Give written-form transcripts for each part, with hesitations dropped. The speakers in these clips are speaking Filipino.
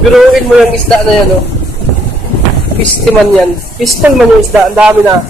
Biruin mo yung isda na yan, oh. Pisti man yan. Pistol man yung isda. Ang dami na.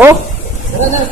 Oh?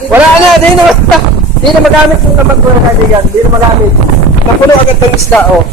Wala na. Di na magamit yung naman ko ng kaibigan. Di na magamit. Napuno agad ng isda, oh.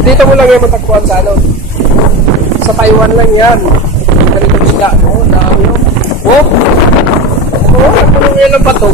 Dito mo lang yung matagpuan sa ano. Sa Taiwan lang yan. Ganitong isda. Oh, dami yun. Oh? Oh, napuno ngayon lang ba ito?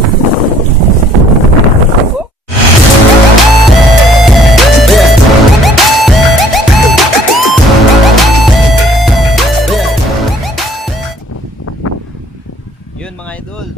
Yun mga idol,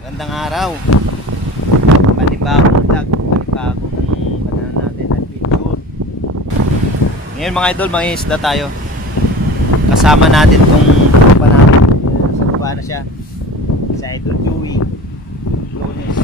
gandang araw. Panibagong vlog, panibagong banana natin adventure. Ngayon mga idol, mga isda tayo. Kasama natin tong tropa natin. Sa baba na siya. Si Idol Joey Lunes.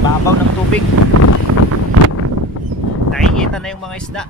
Babaw ng tubig. Nakikita na yung mga isda.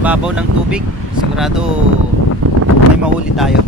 Babaw ng tubig. Sigurado may mahuli tayo.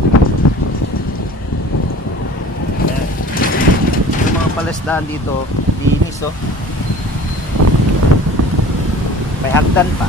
Ayan. Yung mga palasdaan dito, linis oh. May hagdan pa.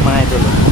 Mga idol oh.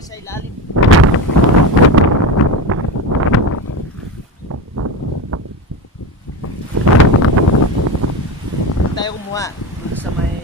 Sa ilalim. Tayo kumuha doon sa may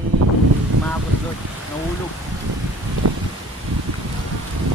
maabot doon, nahulog.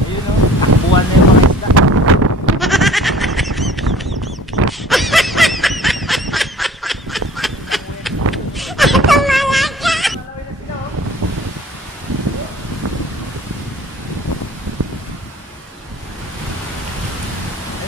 Ayun o, takbuhan na yung mga isda.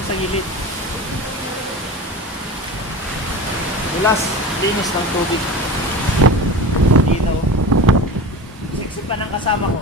Sa gilid. Ulas, linis ng tubig. Dito. Sexy pa ng kasama ko.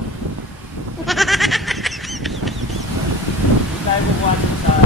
Hindi tayo kukuha dito sa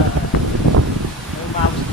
umabos.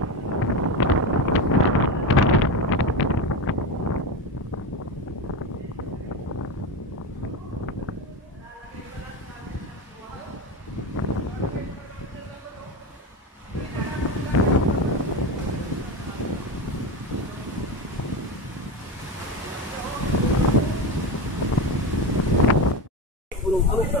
Punong-puno na.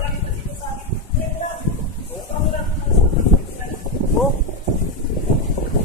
Oh.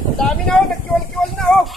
Ang dami na oh, nagkiwal-kiwal na oh.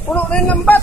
Puno na yung lambat.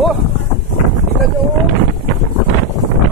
Oh. Tingnan nyo oh.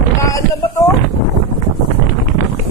Ang lambat oh.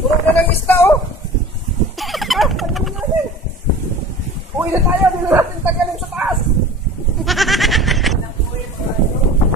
Puno na ng isda oh. Ah, tagalin natin. Uwi na tayo, hindi na natin tagalin sa taas.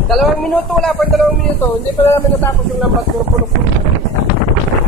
2 minuto, wala pa 2 minuto. Hindi pa namin natapos yung lambat. Puno-puno.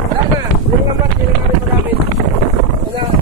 Wala na, yung lambat, hindi na namin magamit.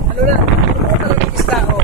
Ano na, napuluputan ng isda oh.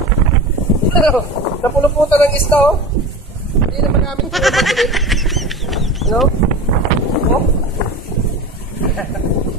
Ano, napuluputan ng isda oh. Hindi na magamit yung lambat ulit. No? Oh?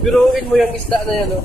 Biruin mo yung isda na yan oh.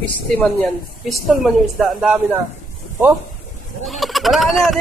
Piste man yan. Pistol man yung isda. Ang dami na. Oh? Wala na.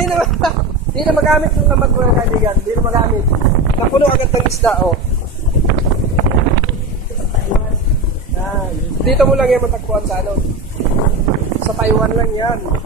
Hindi na magamit yung lambat mga kaibigan. Hindi na magamit. Napuno agad ng isda. Oh. Dito mo lang yung matagpuan sa ano. Sa Taiwan lang yan. Oh?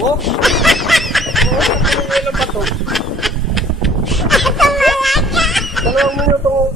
Oh? Napuno yung lambat oh. 2 minuto.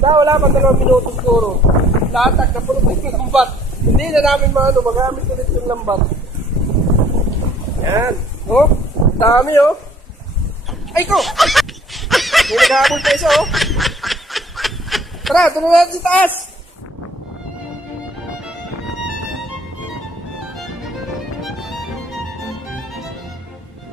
Wala pa 2 minuto siguro. Latag na puno yung lambat. Hindi na namin magamit ulit yung lambat. Yan. Oh, dami oh. Ay ko! May naghahabol pa isa oh. Tara, tulungan natin sa taas.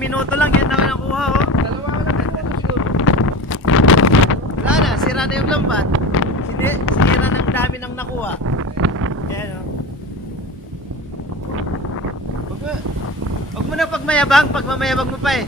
Minuto lang yan naman nakuha oh. 2 minuto siguro. Wala na, sira na yung lambat. Sinira ng dami ng nakuha. Ayan oh. Huwag mo na pagmayabang, pagmamayabang mo pa eh.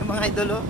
Yung mga idol oh.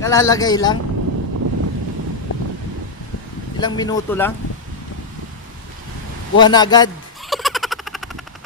Kalalagay lang. Ilang minuto lang. Buha na agad.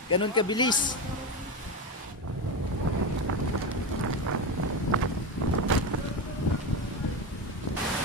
Ganun kabilis.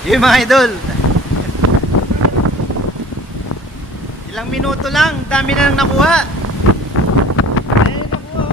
Yung mga idol. Ilang minuto lang, dami na nang nakuha. Ayun nakuha.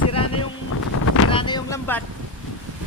Sira na yung lambat.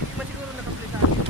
Hindi ba siguro nakaplay sa akin?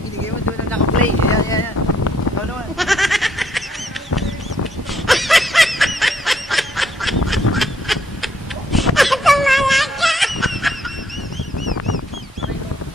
Binigay mo doon ang nakaplay. Yan. Ano naman?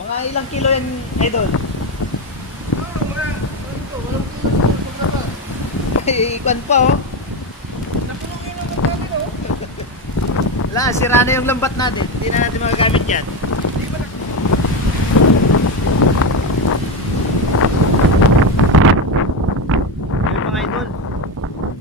Mga ilang kilo yan, idol? Ikwan pa oh. Wala, sira na yung lambat natin. Hindi na natin magagamit yan.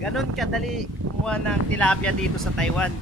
Ganon kadali kumuha ng tilapia dito sa Taiwan.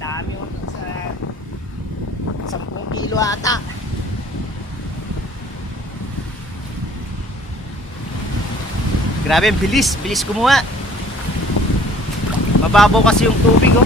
Dami oh, sa 10 kilo ata. Grabe, bilis kumuha. Mababaw kasi yung tubig oh.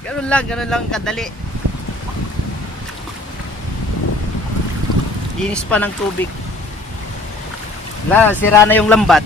Ganon lang kadali. Linis pa ng tubig. Wala, sira na yung lambat.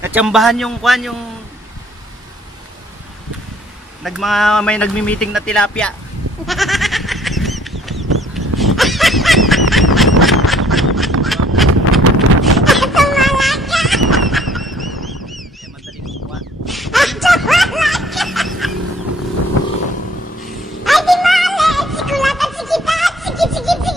Natsambahan yung kwan, yung may nagmi-meeting na tilapia.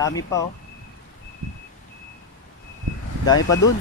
Dami pa oh. Dami pa dun.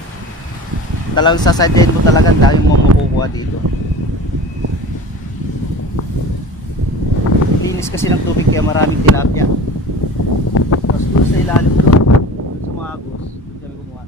Talagang sasadyain mo talaga, dami mo makukuha dito. Linis kasi ng tubig kaya maraming tilapia. Tapos doon sa ilalim doon, doon sa mga agos, doon kami kumuha.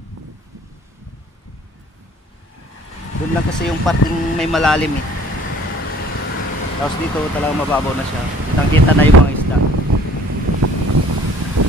Doon lang kasi yung parting may malalim eh. Tapos dito talagang mababaw na siya. Kitang-kita na yung mga isda.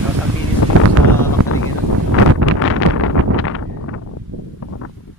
Tapos ang linis dito sa makaligiran.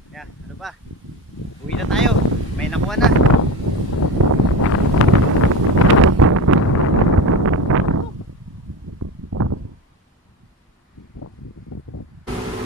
Yeah, ano ba? Uwi na tayo. May nakuha na.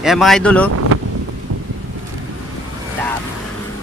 Yan mga idol oh.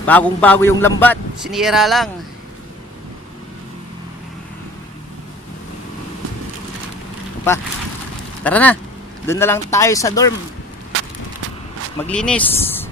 Bagong bago yung lambat. Sinira lang. Pa, tara na. Doon na lang tayo sa dorm. Maglinis.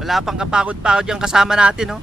Wala pang kapagod-pagod yung kasama natin oh.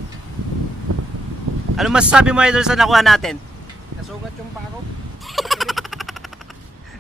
Ano masasabi mo idol sa nakuha natin? Nasugat yung pako.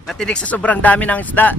Natinig sa sobrang dami ng isda.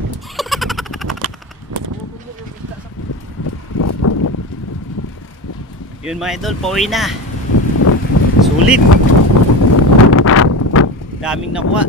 Yun mga idol, pauwi na. Sulit. Daming nakuha.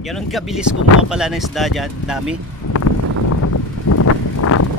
Ganon kabilis kumuha pala ng isda dyan. Dami.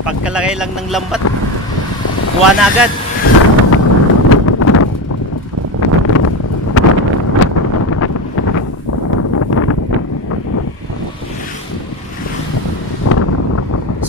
Pagkalagay lang ng lambat, kuha na agad.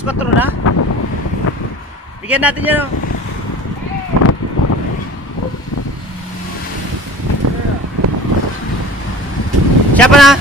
Patro na. Bigyan natin yan oh. Siapa na?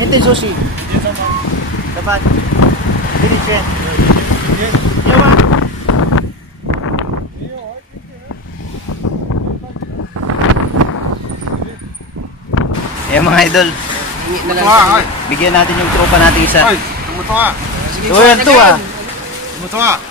Ito yung sushi. Dapat. Finish yan. Yawa. Ayan mga idol. Bigyan natin yung tropa natin isa. So yan to ah.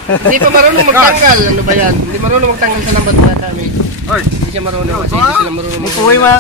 Hindi pa marunong magtanggal. Ano ba yan? Hindi marunong magtanggal sa lambat mga dami. Hindi siya marunong. Kasi hindi sila marunong Uy ma.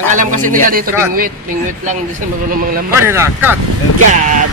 Ang alam kasi nila dito, bingwit. Bingwit lang. Hindi siya marunong maglambat. God.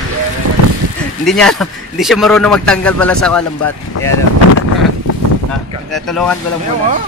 Hindi siya marunong magtanggal pala sa kalambat. Ayan o. Tulungan ko lang muna.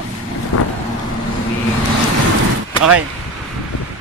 Okay.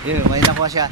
Yun, may nakuha siya.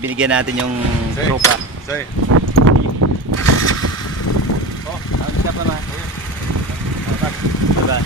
Binigyan natin yung tropa. Oh, ang siya pa naman. Diba?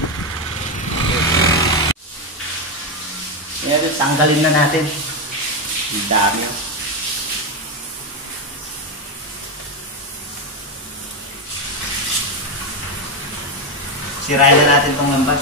Yan, tanggalin na natin. Ang dami. Sirain na natin itong lambat.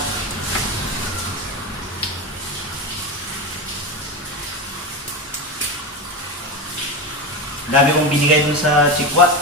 Dami kong binigay dun sa Chikwa.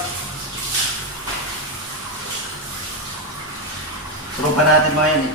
Tropa natin mga yan eh.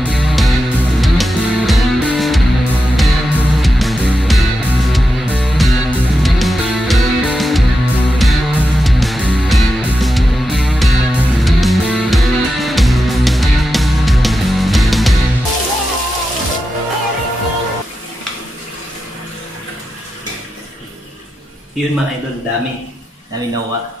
Yun mga idol, dami nakuha.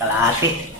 Kalahati.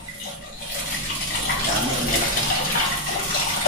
Dami,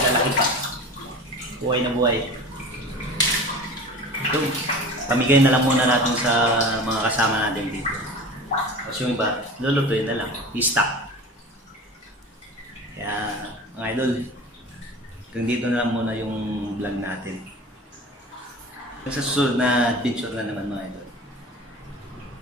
malalaki pa. Buhay na buhay. Ito, pamigay na lang muna natin sa mga kasama natin dito. Kasi yung iba, lulutuin na lang, i-stock. Kaya mga idol, hanggang dito na lang muna yung vlog natin. Sa susunod na adventure na naman mga idol.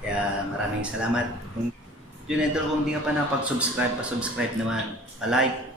Kaya maraming salamat. Kung yun idol, kung hindi ka pa nakapag-subscribe, pa-subscribe naman, pa-like,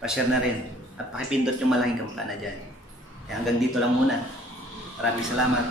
pa-share na rin, at pakipindot yung malaking kampana dyan. Kaya hanggang dito lang muna. Maraming salamat.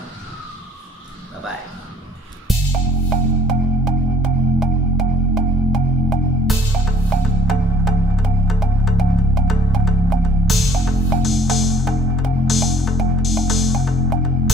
Bye-bye.